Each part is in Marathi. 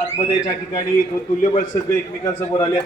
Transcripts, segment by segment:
आतमध्ये ज्या ठिकाणी तुल्यबळ सगळे एकमेकांसमोर आले.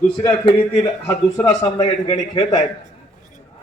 दुसऱ्या फेरीतील हा दुसरा सामना या ठिकाणी खेळत आहेत.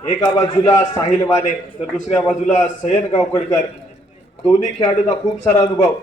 एका बाजूला साहिल माने तर दुसऱ्या बाजूला सयन गावकडकर. दोन्ही खेळाडूंना खूप सारा अनुभव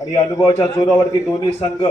आणि अनुभवाच्या जोरावरती दोन्ही संघ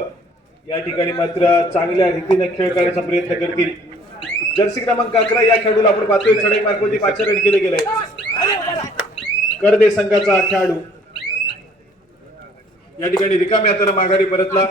या ठिकाणी मात्र चांगल्या रीतीने खेळ करण्याचा प्रयत्न करतील. जर्सी क्रमांक 11 या खेळाडूला आपण पाहतोय चढाई मार्गावरती पाचारण केले गेले. करदे संघाचा खेळाडू या ठिकाणी रिकाम्या हाताने माघारी परतला.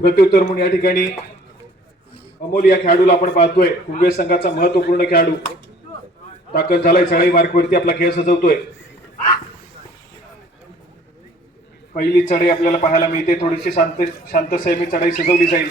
प्रत्युत्तर म्हणून या ठिकाणी अमोल या खेळाडूला आपण पाहतोय. कुंभे संघाचा महत्वपूर्ण खेळाडू दाखल झालाय. चढाई मार्गावरती आपला खेळ सजवतोय. पहिली चढाई आपल्याला पाहायला मिळते. थोडीशी शांत संयमी चढाई सजवली जाईल.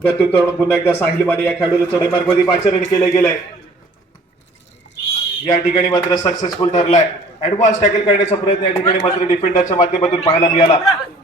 प्रत्युत्तर पुन्हा एकदा साहिल माने या खेळाडूला चढाई मार्गावरती पाचारण केले गेलंय. या ठिकाणी मात्र सक्सेसफुल ठरलाय. ऍडव्हान्स टॅकल करण्याचा प्रयत्न या ठिकाणी मात्र डिफेंडरच्या माध्यमातून पाहायला मिळाला,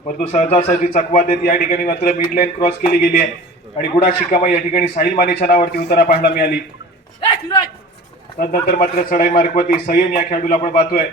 परंतु सहजासहजी चकवा देत या ठिकाणी मात्र मिड लाईन क्रॉस केली गेली आहे आणि गुडा शिकामा या ठिकाणी साहिल मानेच्या नावावरती उतारा पाहायला मिळाली. त्यानंतर मात्र चढाई मार्गावरती सयन या खेळाडूला आपण पाहतोय.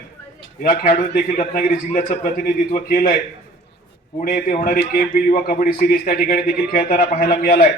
या खेळाडूने देखील रत्नागिरी जिल्ह्याचं प्रतिनिधित्व केलंय. पुणे येथे होणारी KMP युवा कबड्डी सिरीज त्या ठिकाणी देखील खेळताना पाहायला मिळालाय.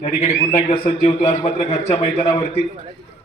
त्या ठिकाणी पुन्हा एकदा सज्ज होतो. आज मात्र घरच्या मैदानावरती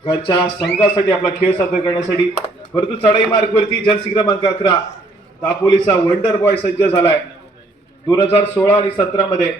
घरच्या संघासाठी आपला खेळ सादर करण्यासाठी, परंतु चढाई मार्गावरती जर्सी क्रमांक 11 दापोलीचा वंडर बॉय सज्ज झालाय. 2016 आणि 17 मध्ये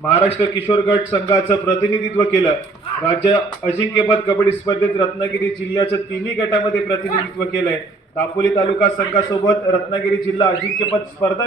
महाराष्ट्र किशोर गट संघाचं प्रतिनिधित्व केलं. राज्य अजिंक्यपद कबड्डी स्पर्धेत रत्नागिरी जिल्ह्याचं तिन्ही गटामध्ये प्रतिनिधित्व केलंय. दापोली तालुका संघासोबत रत्नागिरी जिल्हा अजिंक्यपद स्पर्धा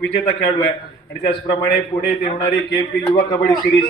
विजेता खेळाडू आहे आणि त्याचप्रमाणे पुणे येथे होणारी KMP युवा कबड्डी सिरीज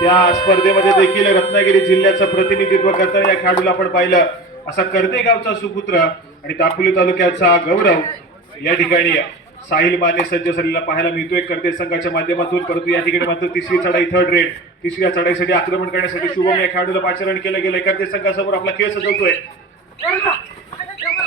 त्या स्पर्धेमध्ये देखील रत्नागिरी जिल्ह्याचं प्रतिनिधित्व करताना या खेळाडूला आपण पाहिलं. असा कर्दे गावचा सुपुत्र आणि दापोली तालुक्याचा गौरव या ठिकाणी साहिल माने सज्ज झालेला पाहायला मिळतोय कर्दे संघाच्या माध्यमातून. परंतु या ठिकाणी मात्र तिसरी चढाई थर्ड रेड तिसऱ्या चढाईसाठी आक्रमण करण्यासाठी शुभम या खेळाडूला पाचारण केलं गेलंय. कर्दे संघासमोर आपला खेळ सजवतोय.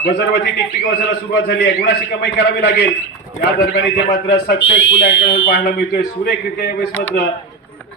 बजरवरती टिकटिक वाजायला सुरुवात झाली आहे. गुणाशी कमाई करावी लागेल. या दरम्यान इथे मात्र सक्सेसफुल अँकल पाहायला मिळतोय. सुरेखरित्या यावेळेस मात्र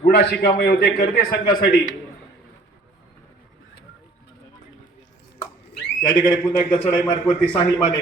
गुणाशी कमाई होते कर्दे संघासाठी. या ठिकाणी पुन्हा एकदा चढाई मार्गावरती साहिल माने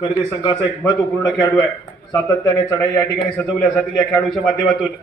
कर्दे संघाचा एक महत्वपूर्ण खेळाडू आहे. सातत्याने चढाई या ठिकाणी सजवल्या जातील या खेळाडूच्या माध्यमातून.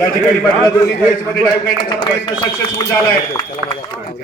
या ठिकाणी मात्र दोन्ही फेजमध्ये डाइव्ह करण्याचा प्रयत्न सक्सेसफुल झालाय.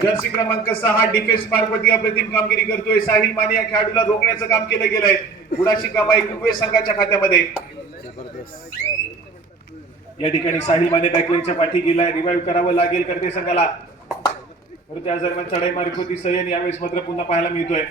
जर्सी क्रमांक 6 डिफेन्स मार्गावरती अप्रतिम कामगिरी करतोय. साहिल माने या खेळाडूला रोखण्याचं काम केलं गेलंय. गुणाशी कमाई कुंभे संघाच्या खात्यामध्ये. या ठिकाणी साहिल माने बॅकलाईनच्या पाठी गेलाय. रिवाइव्ह करावं लागेल कर्दे संघाला. परंतु त्या दरम्यान चढाई मार्गावरती सयन यावेळेस मात्र पुन्हा पाहायला मिळतोय.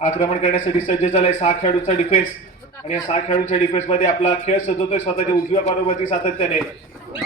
आक्रमण करण्यासाठी सज्ज झालाय. 6 खेळाडूंचा डिफेन्स आणि या 6 खेळाडूंच्या डिफेन्स मध्ये आपला खेळ सजवतोय. स्वतःच्या उजव्या बाजूवरती सातत्याने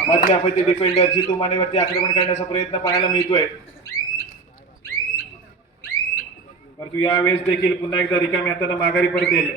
मधल्या फलती डिफेंडर जितू मानेवरती आक्रमण करण्याचा प्रयत्न पाहायला मिळतोय. परंतु यावेळेस देखील पुन्हा एकदा रिकाम्या हाताने माघारी परतेल.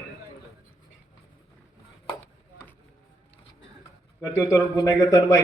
प्रत्युत्तर पुन्हा एकदा तन्मय.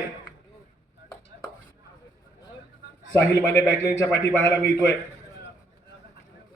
साहिल माने बॅकलाईनच्या पाठी पाहायला मिळतोय.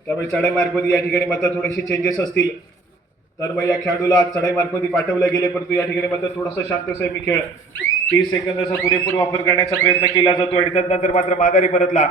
त्यामुळे चढाई मार्गावरती या ठिकाणी मात्र थोडेसे चेंजेस असतील. तन्मय या खेळाडूला चढाई मार्गावरती पाठवले गेले, परंतु या ठिकाणी मात्र थोडासा शांत संयमी खेळ 30 सेकंदाचा पुरेपूर वापर करण्याचा प्रयत्न केला जातो आणि त्यानंतर मात्र माघारी परतला.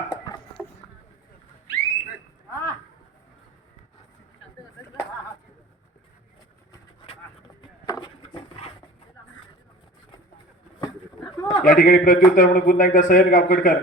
या ठिकाणी प्रत्युत्तर म्हणून पुन्हा एकदा सयन गावकडकर.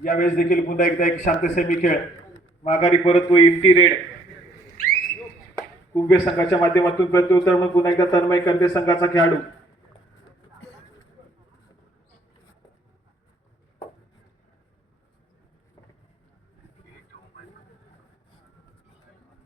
यावेळेस देखील पुन्हा एकदा एक शांत सेमी खेळ माघारी परततो. एम्प्टी रेड कुंभे संघाच्या माध्यमातून प्रत्युत्तर म्हणून पुन्हा एकदा तन्मय कर्दे संघाचा खेळाडू.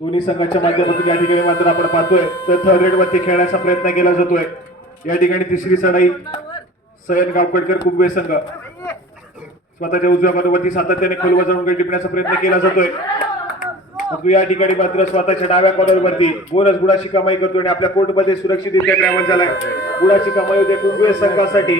दोन्ही संघाच्या माध्यमातून या ठिकाणी मात्र आपण पाहतोय तर थर्ड रेड वरती खेळण्याचा प्रयत्न केला जातोय. या ठिकाणी तिसरी चढाई सयन गावकडकर कुंभे संघ स्वतःच्या उजव्या बाजूवरती सातत्याने खोलवर जाऊन टिपण्याचा प्रयत्न केला जातोय. परंतु या ठिकाणी मात्र स्वतःच्या डाव्या कॉर्नरवरती बोनस गुणाची कमाई करतोय आणि आपल्या कोर्टमध्ये सुरक्षितरित्या ट्रॅव्हल झालाय. गुणाची कमाई होते कुंभे संघासाठी.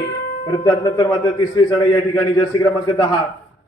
परंतु त्यानंतर मात्र तिसरी चढाई या ठिकाणी जर्सी क्रमांक 10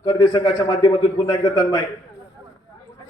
कर्दे संघाच्या माध्यमातून पुन्हा एकदा तन्मय.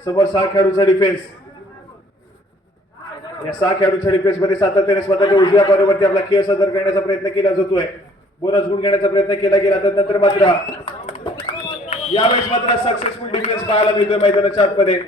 समोर 6 खेळाडूंचा डिफेन्स. या 6 खेळाडूंच्या डिफेन्स मध्ये सातत्याने स्वतःच्या उजव्या कॉर्नरवरती आपला खेळ सादर करण्याचा प्रयत्न केला जातोय. बोनस गुण घेण्याचा प्रयत्न केला गेला. त्यानंतर मात्र यावेळेस मात्र सक्सेसफुल डिफेन्स पाहायला मिळतोय मैदानाच्या आतमध्ये.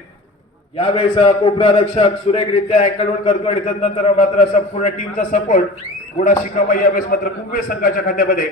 यावेळेस कोपरा रक्षक सुरेखरित्या अँकलवर करतो आणि त्यानंतर मात्र संपूर्ण टीमचा सपोर्ट गुणाची कमाई यावेळेस मात्र कुंभे संघाच्या खात्यामध्ये.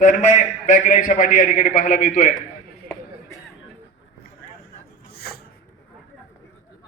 तन्मय बॅकलाईनच्या पाठी या ठिकाणी पाहायला मिळतोय.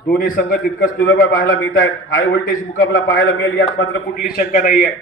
दोन्ही संघ तितकंच तुलबा पाहायला मिळत आहेत. हाय व्होल्टेज मुकाबला पाहायला मिळेल यात मात्र कुठली शंका नाहीये.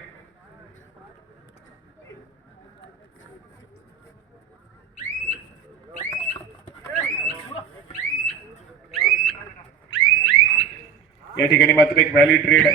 या ठिकाणी मात्र एक व्हॅलिड रेड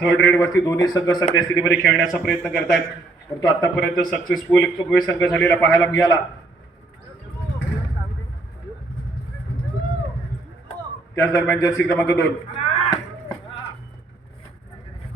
थर्ड रेड वरती दोन्ही संघ सध्या स्थितीमध्ये खेळण्याचा प्रयत्न करतायत. परंतु आतापर्यंत सक्सेसफुल कुंभे संघ झालेला पाहायला मिळाला. त्याच दरम्यान जर्सी क्रमांक 2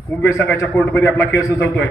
कुंभे संघाच्या कोर्टमध्ये आपला खेळ सजवतोय.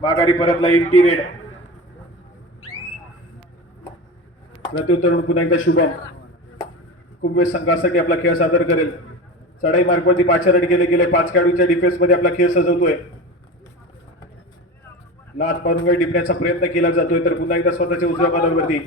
माघारी परतला इंटी रेड. प्रत्युत्तर पुन्हा एकदा शुभम कुंभे संघासाठी आपला खेळ सादर करेल. चढाई मार्गवरती 5 रन केले गेले. 5 खेळाडूंच्या डिफेन्स मध्ये आपला खेळ सजवतोय. लात मारून टिपण्याचा प्रयत्न केला जातोय. तर पुन्हा एकदा स्वतःच्या उजव्या कॉर्नरवरती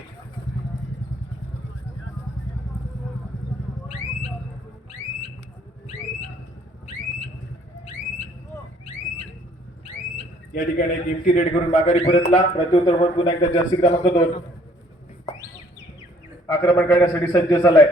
या ठिकाणी एक इम्प्टी रेड करून माघारी परतला. प्रत्युत्तर म्हणून पुन्हा एकदा जर्सी क्रमांक 2 आक्रमण करण्यासाठी सज्ज झालाय.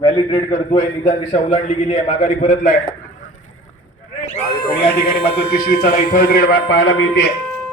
व्हॅलिड रेड करतोय. निदान दिशा ओलांडली गेली आहे. माघारी परतलाय. आणि या ठिकाणी मात्र तिसरी चढाई थर्ड रेड पाहायला मिळते.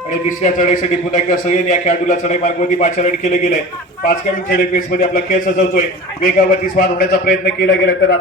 आणि तिसऱ्या चढाईसाठी पुन्हा एकदा सय्यद या खेळाडूला चढाई मार्गवरती 5 रन केले गेले. 5 खेळाडूंच्या पेस मध्ये आपला खेळ सजवतोय. वेगावरती स्वार होण्याचा प्रयत्न केला गेला. तर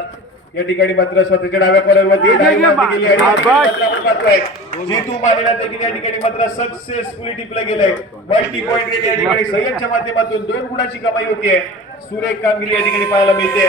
या ठिकाणी मात्र स्वतःच्या डाव्या कॉर्नरवरती डायव्ह गेली आहे. जेतू मानेला देखील या ठिकाणी मात्र सक्सेसफुली टिपलं गेलंय. मल्टी पॉइंट रेट या ठिकाणी सय्यदच्या माध्यमातून 2 गुणाची कमाई होतीये. सुरेख कामगिरी या ठिकाणी पाहायला मिळते.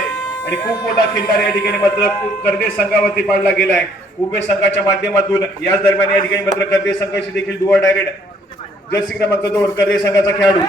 आणि खूप मोठा खिल्लार या ठिकाणी मात्र कर्दे संघावरती पाडला गेलाय कुंभे संघाच्या माध्यमातून. याच दरम्यान या ठिकाणी मात्र कर्दे संघाशी देखील डुआ डायरेक्ट जर्सी क्रमांक 2 कर्दे संघाचा खेळाडू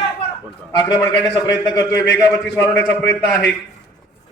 आक्रमण करण्याचा प्रयत्न करतोय. वेगावरती स्वारवण्याचा प्रयत्न आहे.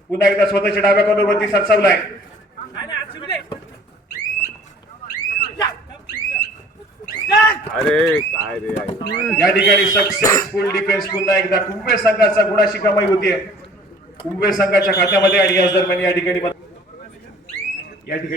पुन्हा एकदा स्वतःच्या डाव्या कॉर्नरवरती सरसावलाय. अरे काय रे या ठिकाणी सक्सेसफुल डिफेन्स पुन्हा एकदा कुंभे संघाचा गुणाची कमाई होतीये कुंभे संघाच्या खात्यामध्ये. आणि याच दरम्यान या ठिकाणी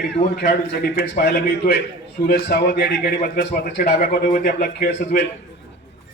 2 खेळाडूंचा डिफेन्स पाहायला मिळतोय. सूरज सावंत या ठिकाणी मात्र स्वतःच्या डाव्या कॉर्नरवरती आपला खेळ सजवेल.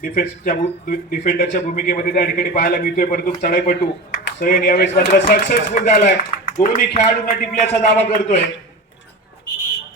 डिफेंडरच्या भूमिकेमध्ये त्या ठिकाणी पाहायला मिळतोय. परंतु चढाईपटू सय्यद यावेळेस मात्र सक्सेसफुल झालाय. दोन्ही खेळाडूंना टिपल्याचा दावा करतोय.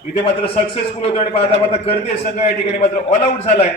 इथे मात्र सक्सेसफुल होतो. आणि पाहता पाहता कर्दे संघ या ठिकाणी मात्र ऑल आउट झालाय.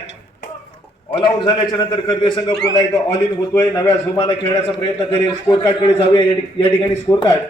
ऑल आउट झाल्याच्या नंतर कर्दे संघ पुन्हा एकदा ऑल इन होतोय. नव्या झुमाला खेळण्याचा प्रयत्न करेल. स्कोर कार्ड कडे जाऊया. या ठिकाणी स्कोर कार्ड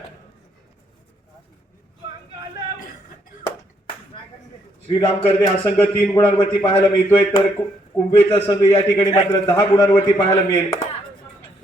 श्रीराम कर्दे हा संघ 3 गुणांवरती पाहायला मिळतोय. तर कुंभेचा संघ या ठिकाणी मात्र 10 गुणांवरती पाहायला मिळेल.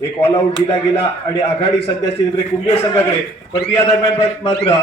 एक ऑल आउट दिला गेला आणि आघाडी सध्या स्थितीकडे कुंभे संघाकडे. परंतु या दरम्यान मात्र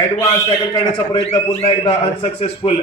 ऍडव्हान्स टॅकल करण्याचा प्रयत्न पुन्हा एकदा अनसक्सेसफुल.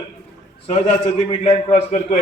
सहजासहजी मिडलाईन क्रॉस करतोय.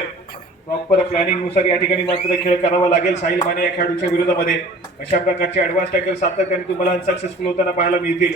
प्रॉपर प्लॅनिंग नुसार या ठिकाणी मात्र खेळ करावा लागेल साहिल माने या खेळाडूच्या विरोधामध्ये. अशा प्रकारचे ऍडव्हान्स टॅकल सातत्याने तुम्हाला अनसक्सेसफुल होताना पाहायला मिळतील.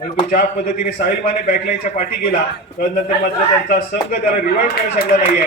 परंतु ज्या पद्धतीने साहिल माने बॅकलाईनच्या पाठी गेला त्यानंतर मात्र त्यांचा संघ त्याला रिवाइव्ह करू शकला नाहीये.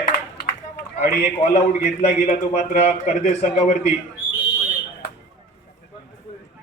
आणि एक ऑल आउट घेतला गेला तो मात्र कर्दे संघावरती.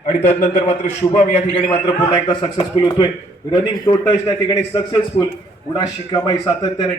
आणि त्यानंतर मात्र शुभम या ठिकाणी मात्र पुन्हा एकदा सक्सेसफुल होतोय. रनिंग टोटल त्या ठिकाणी सक्सेसफुल. गुणाची कमाई सातत्याने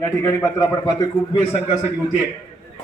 या ठिकाणी मात्र आपण पाहतोय कुंभे संघासाठी होतीये.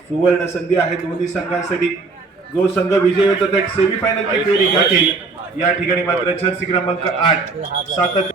सुवर्ण संधी आहे दोन्ही संघांसाठी. जो संघ विजयी होतो त्या सेमीफायनलची फेरी गाठेल. या ठिकाणी मात्र जर्सी क्रमांक 8 सातत्य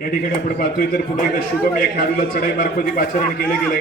या ठिकाणी आपण पाहतोय. तर पुन्हा एकदा शुभम या खेळाडूला चढाई मार्फत पाचारण केले गेले.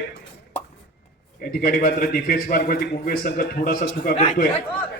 या ठिकाणी मात्र डिफेन्स मार्फत कुंभे संघ थोडासा चुका करतोय.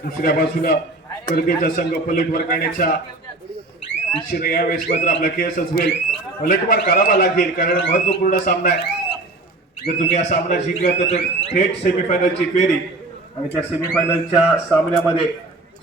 दुसऱ्या बाजूला कर्देचा संघ पलटवार करण्याच्या इच्छेने यावेळेस मात्र आपला खेळ सजवेल. पलटवार करावा लागेल कारण महत्वपूर्ण सामना आहे. जर तुम्ही हा सामना जिंकला तर थेट सेमीफायनलची फेरी आणि त्या सेमीफायनलच्या सामन्यामध्ये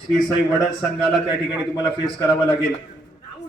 श्री साई वडद संघाला त्या ठिकाणी तुम्हाला फेस करावं लागेल.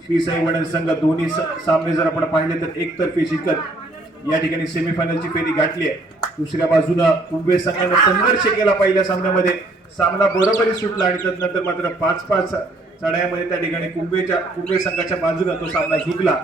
श्री साई वडद संघ दोन्ही सामने जर आपण पाहिले तर एकतर्फी जिंकत या ठिकाणी सेमीफायनलची फेरी गाठली आहे. दुसऱ्या बाजूला कुंभे संघाने संघर्ष केला पहिल्या सामन्यामध्ये, सामना बरोबरी सुटला आणि त्यानंतर मात्र 5-5 चढाईमध्ये त्या ठिकाणी कुंभे संघाच्या बाजूला तो सामना जिंकला.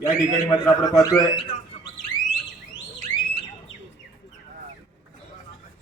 या ठिकाणी मात्र आपण पाहतोय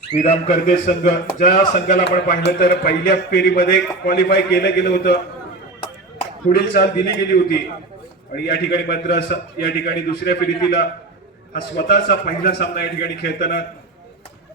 श्रीराम करदे संघ, ज्या संघाला आपण पाहिलं तर पहिल्या फेरीमध्ये क्वालिफाय केलं गेलं होतं, पुढील चाल दिली गेली होती आणि या ठिकाणी मात्र या ठिकाणी दुसऱ्या फेरीतील हा स्वतःचा पहिला सामना या ठिकाणी खेळताना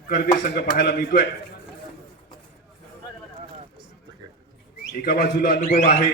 करदे संघ पाहायला मिळतोय. एका बाजूला अनुभव आहे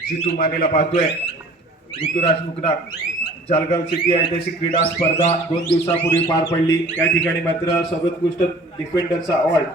जितू मानेला पाहतोय, ऋतुराज मुकना. जालगावची ती ऐतिहासिक क्रीडा स्पर्धा 2 दिवसापूर्वी पार पडली. त्या ठिकाणी मात्र सर्वोत्कृष्ट डिफेंडरचा अवॉर्ड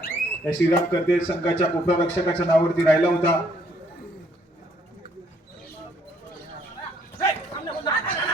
या श्रीराम करदे संघाच्या उपरक्षकाच्या नावावरती राहिला होता.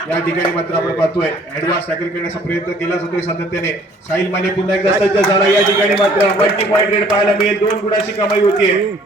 या ठिकाणी मात्र आपण पाहतोय ऍडव्हान्स टॅकल करण्याचा प्रयत्न केला जातोय सातत्याने. साहिल माने पुन्हा एकदा सज्ज झाला. या ठिकाणी मात्र मल्टी पॉइंट रेड पाहायला मिळेल. 2 गुणाची कमाई होतीये.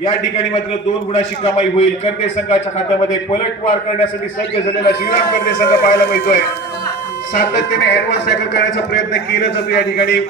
या ठिकाणी मात्र 2 गुणाची कमाई होईल. करदे संघाच्या खात्यामध्ये पलटवार करण्यासाठी सज्ज झालेला श्रीराम करदे संघ पाहायला मिळतोय. सातत्याने ऍडव्हान्स टॅकल करण्याचा प्रयत्न केला जातो या ठिकाणी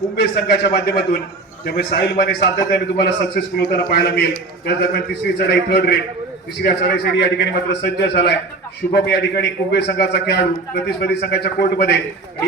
कुंभे संघाच्या माध्यमातून. त्यामुळे साहिल माने सातत्याने तुम्हाला सक्सेसफुल होताना पाहायला मिळेल. त्या दरम्यान तिसरी चढाई थर्ड रेड, तिसऱ्या चढाईसाठी या ठिकाणी मात्र सज्ज झालाय शुभम. या ठिकाणी कुंभे संघाचा खेळाडू प्रतिस्पर्धी संघाच्या कोर्टमध्ये.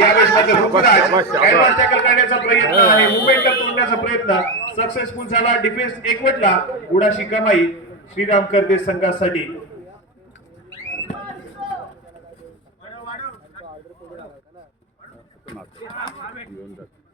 यावेळेस मात्र ऋतुराज ऍडव्हान्स टॅकल करण्याचा प्रयत्न आणि मुवमेंट तोडण्याचा प्रयत्न सक्सेसफुल झाला. डिफेन्स एकवटला. गुणाची कमाई श्रीराम करदे संघासाठी.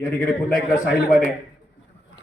या ठिकाणी पुन्हा एकदा साहिल माने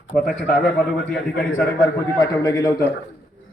स्वतःच्या डाव्या बाजूवरती या ठिकाणी चढाई मार्गावरती पाठवलं गेलं होतं,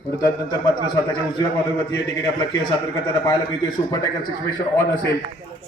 परंतु त्यानंतर मात्र स्वतःच्या उजव्या बाजूवरती या ठिकाणी आपला खेळ सादर करताना पाहायला मिळतोय. सुपर टॅकल सिच्युएशन ऑन असेल,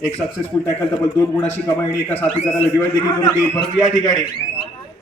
एक सक्सेसफुल टॅकल तब्बल 2 गुणाची कमाई आणि एका साथीदाराला डिवाइड देखील करून देईल. परंतु या ठिकाणी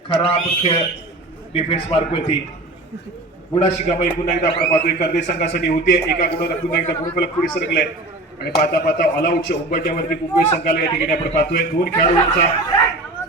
खराब खेळ डिफेन्स मार्कवरती गुणाची कमाई पुन्हा एकदा आपण पाहतोय करदे संघासाठी होते. एका गुणाला पुन्हा एकदा गुणफलक पुढे सरकलंय आणि पाहता ऑल आउटच्या उंबरठ्यावरती कुंभे संघाला या ठिकाणी आपण पाहतोय 2 खेळाडूंचा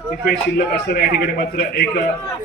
डिफेन्स शिल्लक असताना या ठिकाणी मात्र एक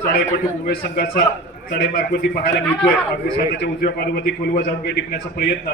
चढाईपटू कुंभे संघाचा चढाई मार्गवरती पाहायला मिळतोय. अगदी स्वतःच्या उजव्या बाजूवरती खोलवर जाऊन काही टिपण्याचा प्रयत्न,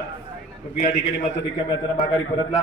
परंतु या ठिकाणी मात्र रिकाम्या हाताने माघारी परतला.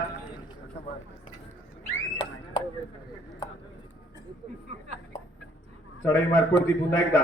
चढाई मार्गवरती पुन्हा एकदा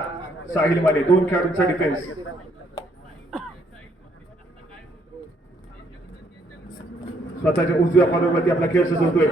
साहिल माने, 2 खेळाडूंचा डिफेन्स. स्वतःच्या उजव्या बाजूवरती आपला खेळ सजवतोय.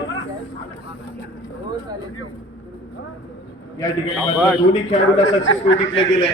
या ठिकाणी दोन्ही खेळाडूंना सक्सेसफुल टिकले गेले.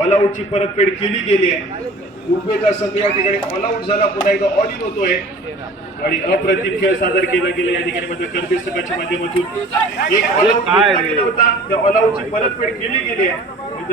ऑल आउटची परतफेड केली गेली आहे. कुंभेचा संघ या ठिकाणी ऑल आउट झाला, पुन्हा एकदा ऑल इन होतोय आणि अप्रतिम खेळ सादर केला गेला. या ठिकाणी मात्र करदे संघाच्या माध्यमातून एक ऑल आउट केला होता, त्या ऑल आउटची परतफेड केली गेली आहे आणि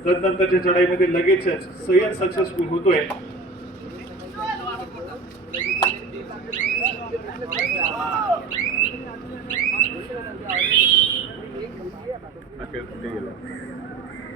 त्यानंतरच्या चढाईमध्ये लगेच सय्यद सक्सेसफुल होतोय.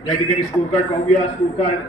या ठिकाणी स्कोर कार्ड पाहूया. स्कोर कार्ड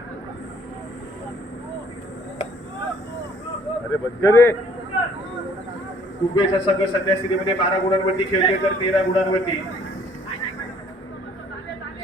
कुंभेचा संघ सध्या स्थितीमध्ये 12 गुणांवरती खेळतोय तर 13 गुणांवरती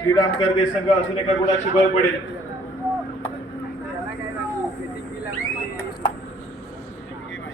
श्रीराम करदे संघ अजून एका गुणाची बळ पडेल.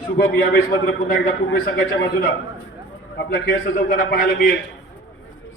शुभम यावेळेस मात्र पुन्हा एकदा कुंभे संघाच्या बाजूला आपला खेळ सजवताना पाहायला मिळेल.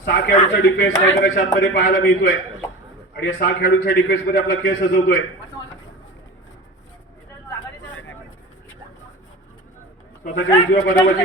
6 खेळाडूंचा डिफेन्स मैदानाच्या आतमध्ये पाहायला मिळतोय आणि या 6 खेळाडूंच्या डिफेन्स मध्ये आपला खेळ सजवतोय. स्वतःच्या उजव्या बाजूवरती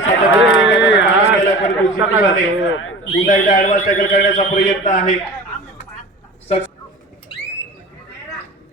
पुन्हा एकदा ऍडव्हान्स टॅकल करण्याचा प्रयत्न आहे.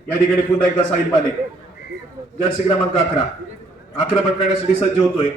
या ठिकाणी पुन्हा एकदा साहिल माने जर्सी क्रमांक 11 आक्रमण करण्यासाठी सज्ज होतोय.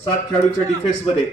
7 खेळाडूंच्या डिफेन्स मध्ये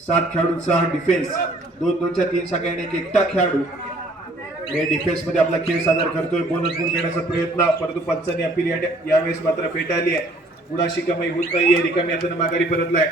सात खेळाडूंचा डिफेन्स, 2-2च्या 3 शाखांनी एक एकटा खेळाडू या डिफेन्स मध्ये आपला खेळ सादर करतोय. बोनस गुण घेण्याचा प्रयत्न, परंतु पंचांनी अपील यावेळेस मात्र फेटाळली आहे. गुणाची कमाई होत नाहीये. रिकामी हाताने माघारी परतलाय.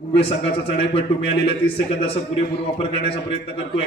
कुंभे संघाचा चढाईपट्टू मिळालेल्या 30 सेकंदाचा पुरेपूर वापर करण्याचा प्रयत्न करतोय.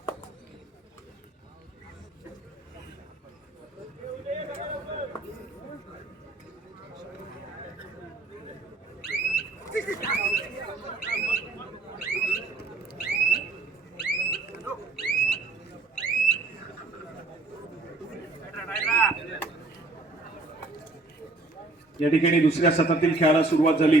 या ठिकाणी दुसऱ्या सत्रातील खेळाला सुरुवात झाली.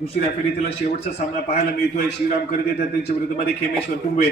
दुसऱ्या फेरीतील शेवटचा सामना पाहायला मिळतोय. श्रीराम कर्दे त्यांच्या विरोधामध्ये खेमेश्वर कुंभे.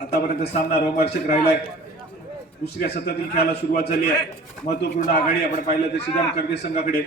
आतापर्यंत सामना रोमांचक राहिलाय. दुसऱ्या सत्रातील खेळाला सुरुवात झाली आहे. महत्वपूर्ण आघाडी आपण पाहिलं तर श्रीराम कर्दे संघाकडे.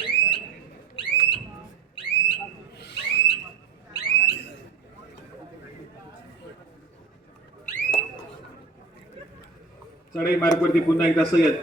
चढाई मार्गवरती पुन्हा एकदा सय्यद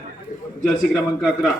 जर्सी क्रमांक 11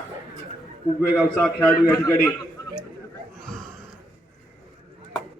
कुंभे गावचा खेळाडू या ठिकाणी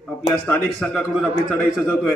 आपल्या स्थानिक संघाकडून आपली चढाई सजवतोय.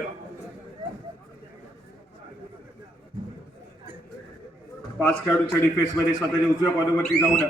5 खेळाडूंच्या डिफेन्स मध्ये स्वतःच्या उजव्या कॉर्नरवरती जाऊन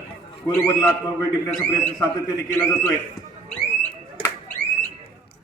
बरोबर आतमध्ये टिपण्याचा प्रयत्न सातत्याने केला जातोय.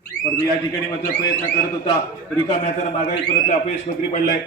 परंतु या ठिकाणी मात्र प्रयत्न करत होता रिकाम्या हाताने माघारी परतला. अपयश पत्री पडलाय.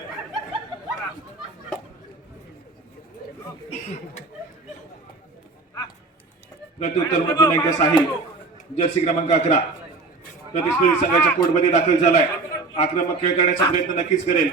प्रत्युत्तर पुन्हा एकदा साहिल जर्सी क्रमांक 11 प्रतिस्पर्धी संघाच्या कोर्टमध्ये दाखल झालाय. आक्रमक खेळ करण्याचा प्रयत्न नक्कीच करेल.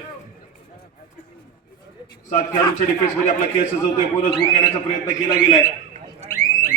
7 खेळाडूंच्या डिफेन्स मध्ये आपला खेळ सजवतोय. बोनस गुण घेण्याचा प्रयत्न केला गेलाय.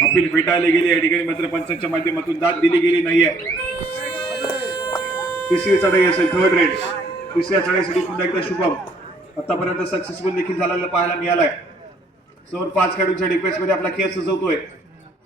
अपील फेटाळली गेली. या ठिकाणी मात्र पंचांच्या माध्यमातून दाद दिली गेली नाहीये. तिसरी चढाई असेल थर्ड रेड. तिसऱ्या चढाईसाठी पुन्हा एकदा शुभम आतापर्यंत सक्सेसफुल देखील झालेला पाहायला मिळालाय. समोर 5 खेळाडूंच्या डिफेन्स मध्ये आपला खेळ सजवतोय.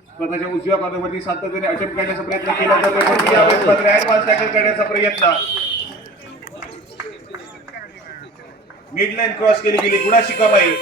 स्वतःच्या उजव्या कॉर्नरवरती सातत्याने अटेम्प्ट करण्याचा प्रयत्न केला जातोय. पण यावेळेस मात्र ऍडव्हान्स टॅकल करण्याचा प्रयत्न. मिडलाईन क्रॉस केली गेली. गुणाची कमाई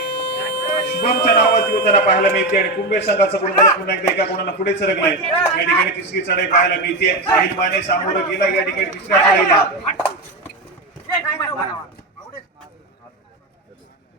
शुभमच्या नावाची होताना पाहायला मिळते आणि कुंभे संघाचा पुन्हा एकदा एका कोणाला पुढे सरकलाय. या ठिकाणी तिसरी चढाई पाहायला मिळते. साहिल माने सामोरं गेला या ठिकाणी तिसऱ्या चढाईला.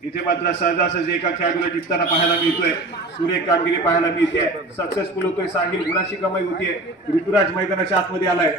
इथे मात्र सहजासहजी एका खेळाडूला टिपताना पाहायला मिळतोय. सुरेख कामगिरी पाहायला मिळते. सक्सेसफुल होतोय साहिल. गुणाची कमाई होतीये. ऋतुराज मैदानाच्या आतमध्ये आलाय.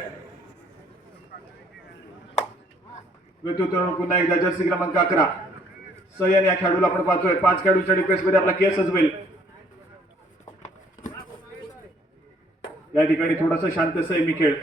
पुन्हा एकदा जर्सी क्रमांक 11 सय्यद या खेळाडूला आपण पाहतोय. 5 खेळाडूंच्या डिफेन्स मध्ये आपला खेळ सजवेल. या ठिकाणी थोडासा शांत संयमी खेळ.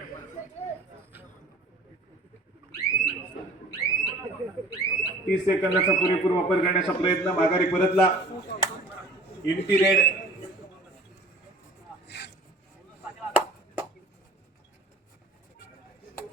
तीस सेकंदाचा पुरेपूर वापर करण्याचा प्रयत्न. माघारी परतला. Empty red.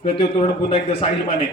प्रत्युत्तर पुन्हा एकदा साहिल माने.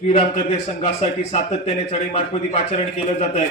श्रीराम कर्दे संघासाठी सातत्याने चढाई मार्फत पाचारण केलं जात आहे.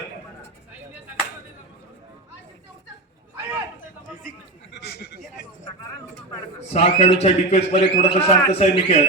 सहा खेळाडूंच्या डिफेन्स मध्ये थोडासा शांत संयमी खेळ.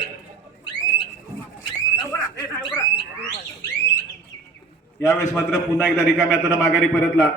यावेळेस मात्र पुन्हा एकदा रिकाम्या हाताने माघारी परतला.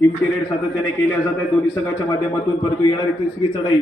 इम्पिरियड सातत्याने केल्या जात आहे दोन्ही संघाच्या माध्यमातून. परंतु येणारी तिसरी चढाई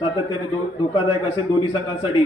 सातत्याने धोकादायक असेल दोन्ही संघांसाठी.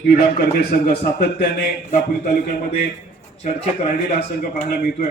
श्रीराम कर्दे संघ सातत्याने दापोली तालुक्यामध्ये चर्चेत राहिलेला हा संघ पाहायला मिळतोय.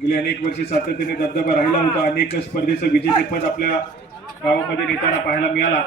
गेली अनेक वर्षे सातत्याने दबदबा राहिला होता. अनेक स्पर्धेचं विजेतेपद आपल्या गावामध्ये नेताना पाहायला मिळाला.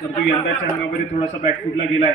परंतु यंदाच्या हंगामामध्ये थोडासा बॅकफुटला गेलाय.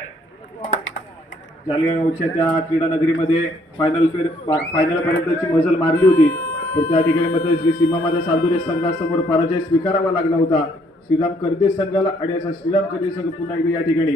जालियानवाच्या त्या क्रीडा नगरीमध्ये फायनल पर्यंतची मजल मारली होती. तर त्या ठिकाणी मात्र श्री सीमामाता सालदुरे संघासमोर पराजय स्वीकारावा लागला होता श्रीराम कर्दे संघाला. आणि असा श्रीराम कर्दे संघ पुन्हा एकदा या ठिकाणी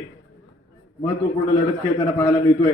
महत्वपूर्ण लढत खेळताना पाहायला मिळतोय.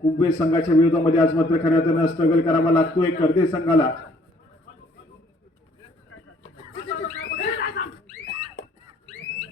कुंभे संघाच्या विरोधामध्ये आज मात्र खऱ्या अर्थानं स्ट्रगल करावा लागतोय कर्दे संघाला.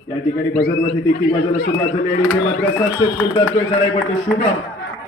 या ठिकाणी बझरमध्ये देखील बाजूला सुरुवात झाली आणि इथे मात्र सक्सेसफुल करतोय चढाईपट्टी शुभम.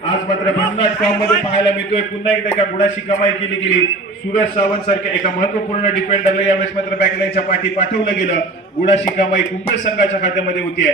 आज मात्र भन्नाट फॉर्म मध्ये पाहायला मिळतोय. पुन्हा एकदा एका गुणाची कमाई केली गेली. सूरज सावंत सारख्या एका महत्वपूर्ण डिफेंडरला यावेळेस मात्र बॅकलाईनच्या पाठी पाठवलं गेलं. गुणाची कमाई कुंभे संघाच्या खात्यामध्ये होतीये.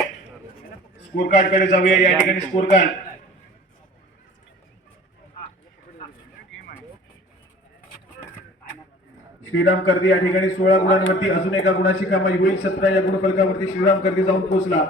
स्कोर कार्ड कडे जाऊया. या ठिकाणी स्कोर कार्ड श्रीराम कर्दी या ठिकाणी 16 गुणांवरती अजून एका गुणाची कमाई होईल. 17 या गुणफलकावरती श्रीराम कर्दी जाऊन पोहोचला.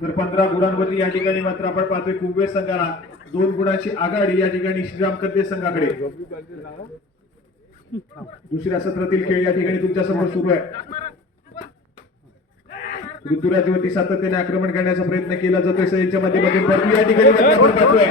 तर 15 गुणांवरती या ठिकाणी मात्र आपण पाहतोय कुंभे संघाला 2 गुणाची आघाडी या ठिकाणी श्रीराम कर्दी संघाकडे. दुसऱ्या सत्रातील खेळ या ठिकाणी तुमच्या समोर सुरू आहे. ऋतुराजवरती सातत्याने आक्रमण करण्याचा प्रयत्न केला जातोय. सय्यदच्या माध्यमातून परंतु या ठिकाणी आपण पाहतोय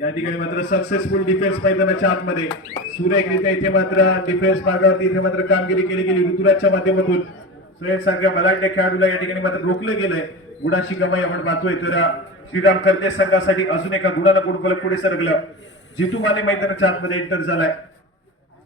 या ठिकाणी मात्र सक्सेसफुल डिफेन्स मैदानाच्या आतमध्ये सुरेखरित्या इथे मात्र डिफेन्स भागावरती इथे मात्र कामगिरी केली गेली. ऋतुराजच्या माध्यमातून सय्यद सारख्या मलाटच्या खेळाडूला या ठिकाणी मात्र रोखलं गेलंय. गुणाची कमाई आपण पाहतोय. तर श्रीराम कर्ते संघासाठी अजून एका गुणाला गुणफलक पुढे सरकलं. जितू माने मैदानाच्या आतमध्ये एंटर झालाय.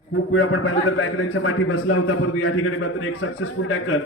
खूप वेळ आपण पाहिलं तर बॅकलाईनच्या पाठी बसला होता, परंतु या ठिकाणी मात्र एक सक्सेसफुल टॅकल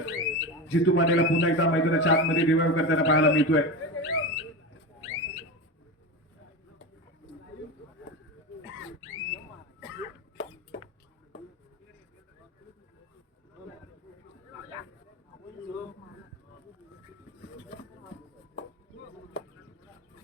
जितू मानेला पुन्हा एकदा मैदानाच्या आतमध्ये रिवाइव्ह करताना पाहायला मिळतोय.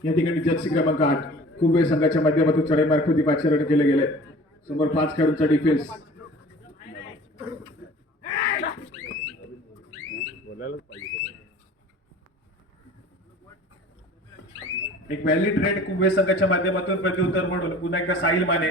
या ठिकाणी जर्सी क्रमांक 8 कुंभे संघाच्या माध्यमातून चढाई मार्फत पाचारण केलं गेलंय. समोर 5 खेळाडूंचा डिफेन्स. एक व्हॅलिड रेड कुंभे संघाच्या माध्यमातून प्रत्युत्तर म्हणून पुन्हा एकदा साहिल माने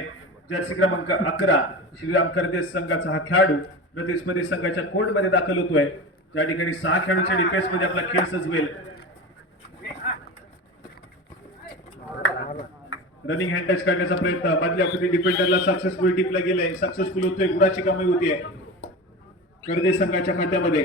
जर्सी क्रमांक 11 श्रीराम कर्ते संघाचा हा खेळाडू प्रतिस्पर्धी संघाच्या कोर्टमध्ये दाखल होतोय. त्या ठिकाणी 6 खेळाडूंच्या डिफेन्स मध्ये आपला खेळ सजवेल. रनिंग हँड टच करण्याचा प्रयत्न मधल्या फुटी डिफेंडरला सक्सेसफुल टिपला गेलाय. सक्सेसफुल होतोय. गुणाची कमाई होतीये कर्दे संघाच्या खात्यामध्ये.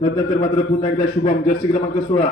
नंतर मात्र पुन्हा एकदा शुभम जर्सी क्रमांक 16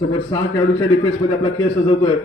समोर 6 खेळाडूच्या डिफेन्स मध्ये आपला खेळ सजवतोय.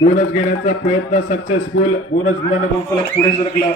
बोनस घेण्याचा प्रयत्न सक्सेसफुल. बोनस गुणाने गुणफलक पुढे सरकला.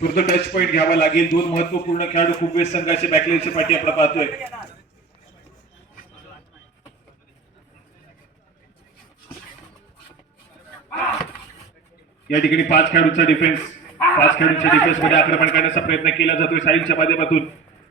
पुढचं टच पॉइंट घ्यावा लागेल. 2 महत्वपूर्ण खेळाडू कुंभे संघाचे बॅकलाईनच्या पाठी आपण पाहतोय. या ठिकाणी 5 खेळाडूंचा डिफेन्स. 5 खेळाडूंच्या डिफेन्स मध्ये आक्रमण करण्याचा प्रयत्न केला जातोय साहिलच्या माध्यमातून.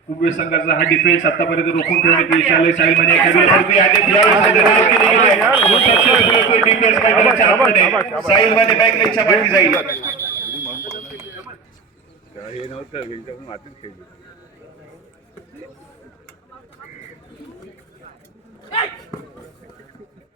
कुंभे संघाचा हा डिफेन्स आतापर्यंत रोखून ठेवण्यात यश आलंय. साहिल माने साहिल माने बॅकलाईनच्या पाठी जाईल.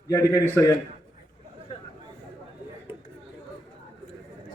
या ठिकाणी सय्यद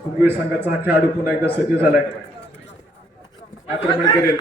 कुंभे संघाचा हा खेळाडू पुन्हा एकदा सज्ज झालाय. आक्रमण करेल.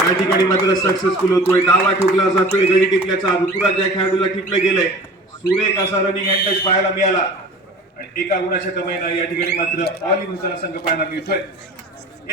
या ठिकाणी मात्र सक्सेसफुल होतोय. डावा ठोकला जातोय. गडी टिकल्याचा ऋतुराज या खेळाडूला टिकलं गेलंय. सुरेख असा रनिंग हँड टच पाहायला मिळाला आणि एका गुणाच्या कमाईला या ठिकाणी मात्र ऑल इंग्लंडचा संघ पाहायला मिळतोय.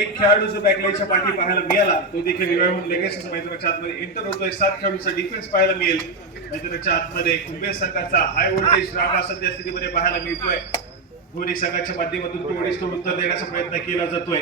एक खेळाडू जो बॅकलाईनच्या पाठी पाहायला मिळाला तो देखील रिवाइव्ह होऊन लगेच मैदानाच्या आतमध्ये एंटर होतोय. 7 खेळाडूचा डिफेन्स पाहायला मिळेल. मैदानाच्या आतमध्ये कुंभे संघाचा हाय व्होल्टेज रागा सध्या स्थितीमध्ये पाहायला मिळतोय. दोन्ही संघाच्या माध्यमातून तोडीस उत्तर देण्याचा प्रयत्न केला जातोय.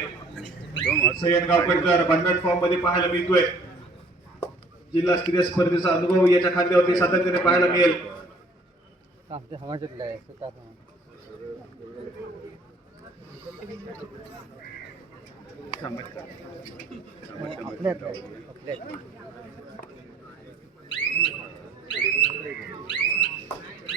सय्यद गावकर भन्नाट फॉर्म मध्ये पाहायला मिळतोय. जिल्हास्तरीय स्पर्धेचा अनुभव याच्या खात्यावरती सातत्याने पाहायला मिळेल.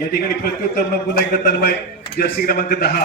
या ठिकाणी प्रत्युत्तर मग पुन्हा एकदा तन्मय जर्सी क्रमांक 10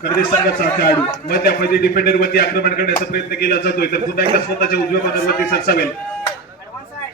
कर्दे संघाचा खेळाडू मध्यामध्ये डिफेंडर वरती आक्रमण करण्याचा प्रयत्न केला जातोय. तर पुन्हा एकदा स्वतःच्या उजव्या बाजूवरती सरसावेल.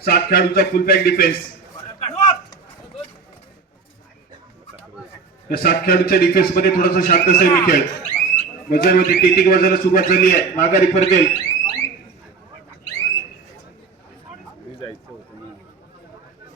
7 खेळाडूंचा फुल बॅक डिफेन्स. या 7 खेळाडूच्या डिफेन्स मध्ये थोडासा शांत सैमी खेळ. वजनवरती टेकिंग वाजायला सुरुवात झाली आहे. माघारी परतेल.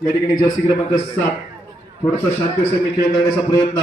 या ठिकाणी जर्सी क्रमांक 7 थोडासा शांत सैमी खेळ करण्याचा प्रयत्न.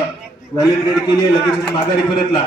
व्हॅलिड रेड केली आहे. लगेच माघारी परतला.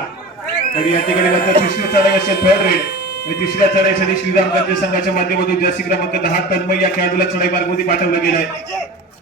आणि या ठिकाणी मात्र तिसरी चढाई असेल थर्ड रेड. तिसऱ्या चढाईसाठी श्रीराम गांधी संघाच्या माध्यमातून जर्सी क्रमांक 10 तन्मय या खेळाडूला चढाई मार्गामध्ये पाठवलं गेलंय.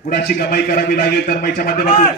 गुणाची कमाई करावी लागेल तन्मयच्या माध्यमातून.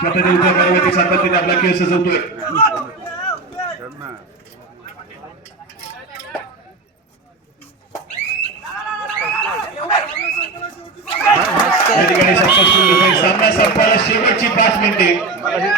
स्वतःच्या उजव्या पायावरती सातत्याने आपला खेळ सजवतोय. या ठिकाणी सक्सेसफुल सामना संपायला शेवटची 5 मिनिटे.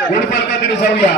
गुणफलकाकडे जाऊया.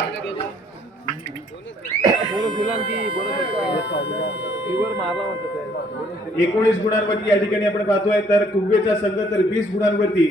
19 गुणांवरती या ठिकाणी आपण पाहतोय तर कुंभेचा संघ तर 20 गुणांवरती.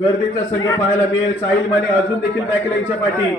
कर्दीचा संघ पाहायला मिळेल. साहिल माने अजून देखील बॅकलाईनच्या पाठी.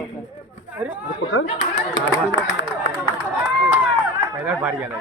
पहिला भारी गेला.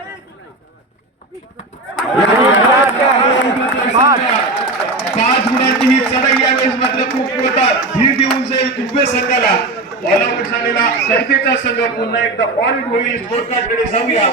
5 गुणांची ही चढाई यावेळेस मात्र खूप मोठा धीर देऊन जाईल कुंभे संघाला. ऑल आउट झालेला सर्जेचा संघ पुन्हा एकदा ऑल होईल. स्कोर कार्ड कडे जाऊया.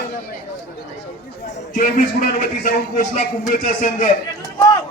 24 गुणांवरती जाऊन पोहोचला कुंभेचा संघ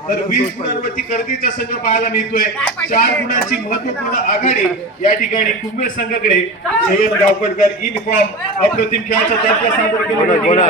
तर 20 गुणांवरती कर्दीचा संघ पाहायला मिळतोय. 4 गुणांची महत्वपूर्ण आघाडी या ठिकाणी कुंभे संघाकडे. सय्यद गावकरकर युनिफॉर्म अप्रतिम खेळाचा दर्जा सादर केलेला.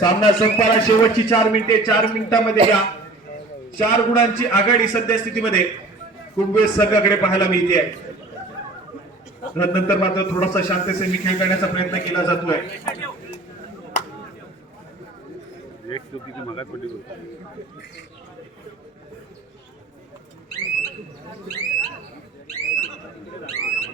सामना संपायला शेवटची 4 मिनिटे. 4 मिनिटांमध्ये या 4 गुणांची आघाडी सध्या स्थितीमध्ये कुंभे संघाकडे पाहायला मिळते. नंतर मात्र थोडासा शांततेने खेळ करण्याचा प्रयत्न केला जातोय.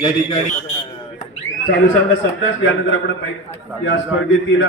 या ठिकाणी चालू सामना संपताच यानंतर आपण या स्पर्धेतील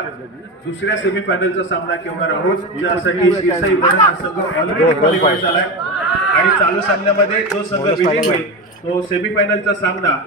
दुसऱ्या सेमीफायनलचा सामना खेळणार आहोत. ज्यासाठी श्रीसाई वडण संघ ऑलरेडी क्वालिफाय झालाय आणि चालू सामन्यामध्ये जो संघ विजयी होईल तो सेमीफायनलचा सामना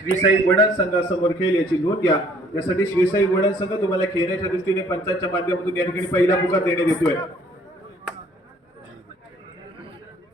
श्रीसाई वडण संघासमोर खेळ याची नोंद घ्या. त्यासाठी श्रीसाई वडण संघ तुम्हाला खेळण्याच्या दृष्टीने पंचांच्या माध्यमातून या ठिकाणी पहिला पुकार देण्यात येतोय.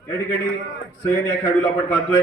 या ठिकाणी सयन या खेळाडूला आपण पाहतोय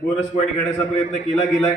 बोनस पॉइंट घेण्याचा प्रयत्न केला गेलाय.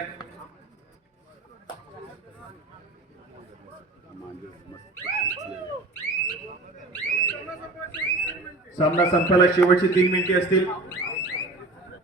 सामना संपायला शेवटची 3 मिनिटे असतील.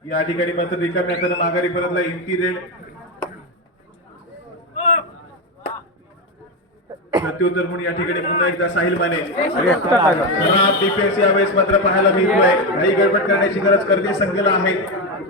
या ठिकाणी मात्र रिकाम्या हाताने माघारी परतला इंटिरेड. प्रत्युत्तर म्हणून या ठिकाणी पुन्हा एकदा साहिल माने. खराब डिफेन्स यावेळेस मात्र पाहायला मिळतोय. काही गडबड करण्याची गरज कर्दी संघाला आहे.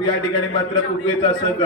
या ठिकाणी मात्र कुंभेचा संघ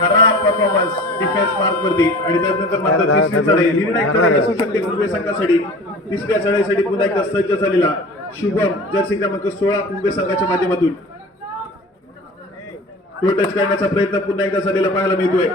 खराब परफॉर्मन्स डिफेन्स मार्क वरती आणि त्यानंतर मात्र तिसरी चढाई निर्णायक चढाई असू शकते कुंभे संघासाठी. तिसऱ्या चढाईसाठी पुन्हा एकदा सज्ज झालेला शुभम जर्सी क्रमांक 16 कुंभे संघाच्या माध्यमातून तो टच करण्याचा प्रयत्न पुन्हा एकदा झालेला पाहायला मिळतोय.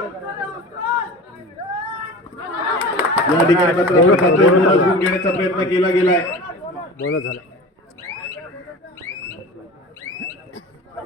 या ठिकाणी मात्र बोनस घेण्याचा प्रयत्न केला गेलाय. बोनस झाला.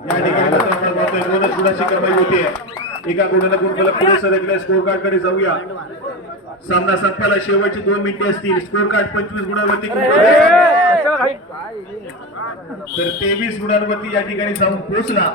या ठिकाणी मात्र आपण पाहतोय बोनस गुणाची कमाई होते. एका गुणाला गुणफलक पुढे सरकले. स्कोर कार्ड कडे जाऊया. सामना संपायला शेवटची 2 मिनिटे असतील. स्कोर कार्ड 25 गुणांवरती तर 23 गुणांवरती या ठिकाणी जाऊन पोहोचला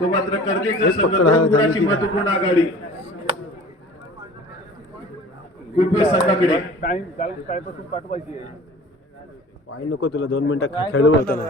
तो मात्र कर्दीचा संघ 2 गुणाची महत्वपूर्ण आघाडी कुंभे संघाकडे. नको तुला 2 मिनिटं खेळू होतं ना.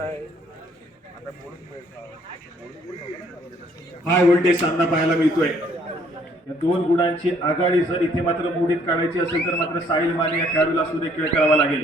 हाय व्होल्टेज सामना पाहायला मिळतोय. या 2 गुणांची आघाडी जर इथे मात्र मोडीत काढायची असेल तर मात्र साहिल माने या खेळाडूला सुद्धा खेळ करावा लागेल.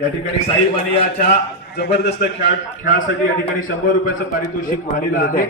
या ठिकाणी साहिल माने याच्या जबरदस्त खेळासाठी या ठिकाणी 100 रुपयाचं पारितोषिक आलेलं आहे.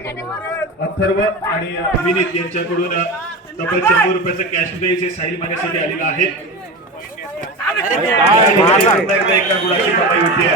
अथर्व आणि विनीत यांच्याकडून तब्बल 100 रुपयाचं कॅश प्राइज हे साहिल मानेसाठी आलेलं आहे. एका गुणाची कमाई होती.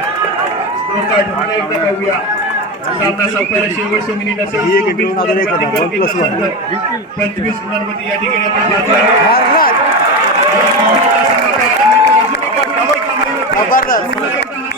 सामना संपायला शेवटचे मिनिट असेल. 25 गुणांवरती या ठिकाणी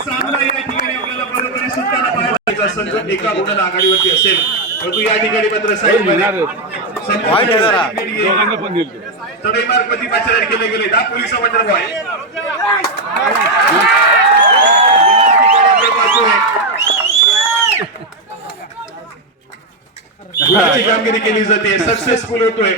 सामना या ठिकाणी आपल्याला बरोबरी सुटताना पाहायला संघ एका गुणाला आघाडीवरती असेल. परंतु या ठिकाणी मात्र साहिल चढाई मार्गवरती पाचारण केले गेले. दहा पोलीस वंडर बॉय गुणाची कामगिरी केली जाते. सक्सेसफुल होतोय.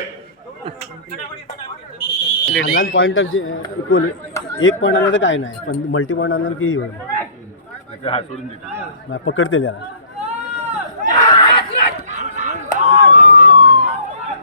लहान पॉईंट इक्वल एक पॉईंट आला तर काय नाही पण मल्टी पॉईंट आला की होईल नाही पकडते त्याला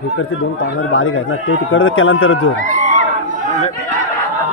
इकडचे दोन कॉर्नर बारीक आहेत ना ते तिकडं केल्यानंतरच जोर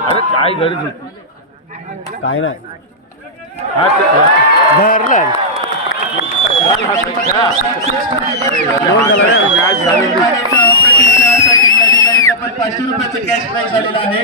अरे काय गरज होती काय नाही प्रतिसादासाठी या ठिकाणी 500 रुपयाचं कॅश प्राइज झालेलं आहे.